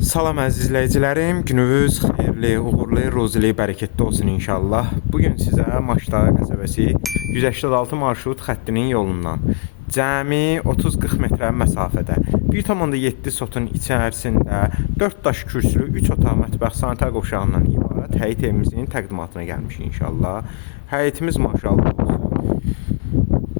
Salam əziz izləyicilərim, gününüz xeyirli, uğurlu, ruzili, bərəkətli olsun inşallah. Bugün sizə Maçdağı qəsəbəsi 186 marşrut xəttinin yolundan cəmi 30-40 metrə məsafədə 1,7 sotun içərisində 4 daş kürsülü, 3 otaq mətbəx, sanitar qovşağından ibarət həyət evimizin təqdimatına gəlmişik inşallah. Həyətimiz maşallah olsun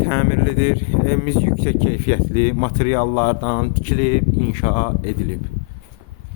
təmirlidir. Evimiz yüksək keyfiyyətli materiallardan tikilib, inşa edilib.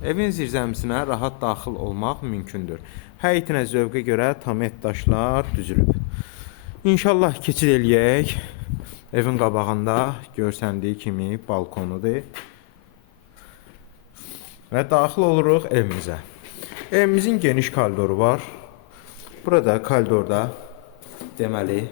Evin zirzəmisinə rahat daxil olmaq mümkündür. Həyətinə zövqə görə tamet daşlar düzülüb. İnşallah keçid eləyək. Evin qabağında görsəndiyi kimi balkonudur. Və daxil oluruq evimizə. Evimizin geniş koridoru var. Burada koridorda deməli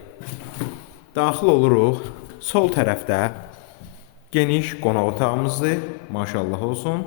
daxil oluruq. Sol tərəfdə geniş qonaq otağımızdır. Maşallah olsun.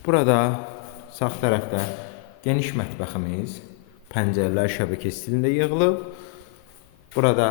Burada sağ tərəfdə geniş mətbəximiz, pəncərələr şəbəkə stilində yığılıb. Burada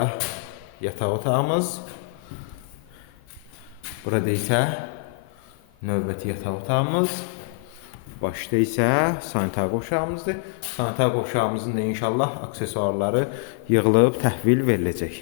yataq otağımız. Burada isə növbəti yataq otağımız. Başda isə sanitar qovşağımızdır. Sanitar qovşağımızın da inşallah aksesuarları yığılıb təhvil veriləcək.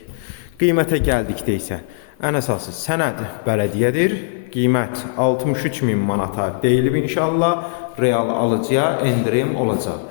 Qiymətə gəldikdə isə ən əsası sənəd bələdiyyədir. Qiymət 63.000 manata deyilib inşallah. Real alıcıya endirim olacaq.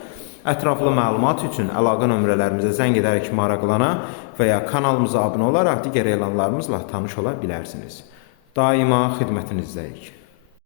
Ətraflı məlumat üçün əlaqə nömrələrimizə zəng edərək maraqlana və ya kanalımıza abunə olaraq digər elanlarımızla tanış ola bilərsiniz. Daima xidmətinizdəyik.